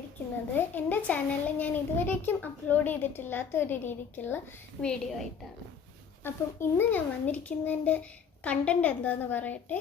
വന്നിരിക്കുന്നത് എൻ്റെ ചാനലിൽ ഞാൻ ഇതുവരേക്കും അപ്ലോഡ് ചെയ്തിട്ടില്ലാത്ത ഒരു രീതിക്കുള്ള വീഡിയോ ആയിട്ടാണ്. അപ്പം ഇന്ന് ഞാൻ വന്നിരിക്കുന്നതിൻ്റെ കണ്ടൻറ് എന്താണെന്ന് പറയട്ടെ.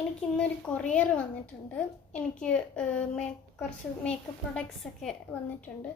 എനിക്കിന്നൊരു കൊറിയർ വന്നിട്ടുണ്ട്. എനിക്ക് കുറച്ച് മേക്കപ്പ് പ്രൊഡക്ട്സ് ഒക്കെ വന്നിട്ടുണ്ട്.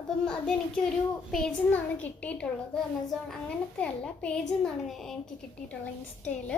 അപ്പം അതെനിക്കൊരു പേജിൽ നിന്നാണ് കിട്ടിയിട്ടുള്ളത്. ആമസോൺ അങ്ങനത്തെ അല്ല, പേജിൽ നിന്നാണ് എനിക്ക് കിട്ടിയിട്ടുള്ളത്, ഇൻസ്റ്റയിൽ.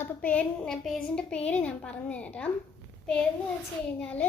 അപ്പോൾ പേജിൻ്റെ പേര് ഞാൻ പറഞ്ഞു തരാം. പേരെന്ന് വെച്ച് കഴിഞ്ഞാൽ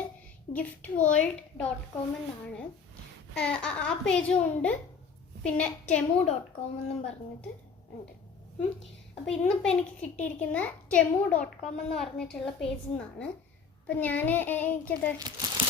giftworld.com എന്നാണ്. ആ പേജും ഉണ്ട്, പിന്നെ temu.com എന്നും പറഞ്ഞിട്ട് ഉണ്ട്. അപ്പോൾ ഇന്നിപ്പോൾ എനിക്ക് കിട്ടിയിരിക്കുന്ന temu.com എന്ന് പറഞ്ഞിട്ടുള്ള പേജിൽ നിന്നാണ്. അപ്പം എനിക്കത്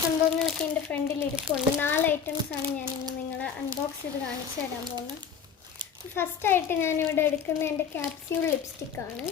സംഭവങ്ങളൊക്കെ എൻ്റെ ഫ്രണ്ടിൽ ഇരിപ്പുണ്ട്. 4 ഐറ്റംസാണ് ഞാനിന്ന് നിങ്ങളെ അൺബോക്സ് ചെയ്ത് കാണിച്ചു തരാൻ പോകുന്നത്. ഫസ്റ്റായിട്ട് ഞാനിവിടെ എടുക്കുന്ന എൻ്റെ ക്യാപ്സ്യൂൾ ലിപ്സ്റ്റിക്കാണ്.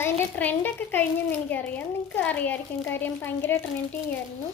അതിൻ്റെ ട്രെൻഡൊക്കെ കഴിഞ്ഞെന്ന് എനിക്കറിയാം, നിങ്ങൾക്ക് അറിയാമായിരിക്കും, കാര്യം ഭയങ്കര ട്രെൻഡിങ് ആയിരുന്നു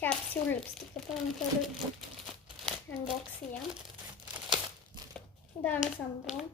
ക്യാപ്സ്യൂൾ ലിപ്സ്റ്റിക്ക്. അപ്പോൾ നമുക്കത് അൺബോക്സ് ചെയ്യാം. ഇതാണ് സംഭവം.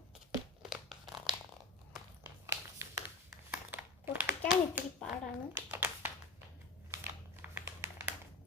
പൊട്ടിക്കാൻ ഇത്തിരി പാടാണ്.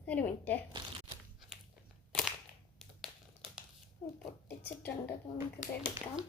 ഒരു മിനിറ്റ്, പൊട്ടിച്ചിട്ടുണ്ട്. നമുക്കിത് എടുക്കാം.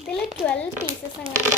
ഇതിൽ 12 പീസസ് അങ്ങനെ.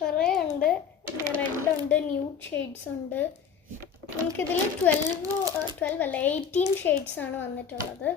കുറേ ഉണ്ട്. റെഡ് ഉണ്ട്, ന്യൂഡ് ഷെയ്ഡ്സ് ഉണ്ട്. നമുക്കിതിൽ 12 അല്ല 18 ഷെയ്ഡ്സാണ് വന്നിട്ടുള്ളത്.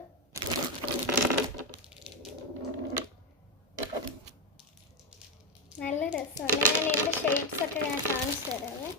നല്ല രസമാണ്. ഞാൻ എൻ്റെ ഷെയ്ഡ്സൊക്കെ ഞാൻ കാണിച്ചു തരാമേ.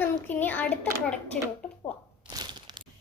നമുക്കിനി അടുത്ത പ്രൊഡക്റ്റിലോട്ട് പോവാം.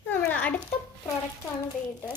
നമ്മൾ അടുത്ത പ്രൊഡക്റ്റാണ് ഇത്.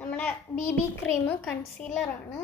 നമ്മുടെ BB ക്രീം കൺസീലറാണ്.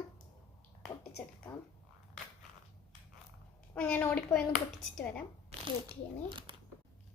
പൊട്ടിച്ചെടുക്കാം. അപ്പോൾ ഞാൻ ഓടിപ്പോയൊന്ന് പൊട്ടിച്ചിട്ട് വരാം. വെയിറ്റ് ചെയ്യണേ.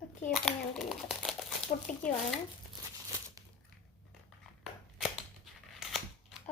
ഓക്കെ, അപ്പോൾ ഞാൻ പൊട്ടിക്കുവാണ്.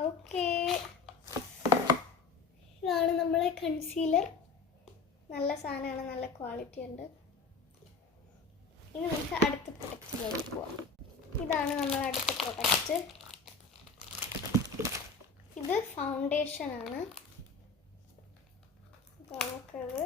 ഓക്കെ, ഇതാണ് നമ്മളെ കൺസീലർ. നല്ല സാധനമാണ്, നല്ല ക്വാളിറ്റി ഉണ്ട്. ഇനി നമുക്ക് അടുത്ത പ്രൊഡക്റ്റിലേക്ക് പോവാം. ഇതാണ് നമ്മൾ അടുത്ത പ്രൊഡക്റ്റ്. ഇത് ഫൗണ്ടേഷനാണ്. അപ്പോൾ നമുക്കത്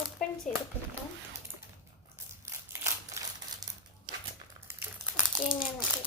ഓപ്പൺ ചെയ്ത് കൊടുക്കാം. ഓക്കെ, ഞാനത്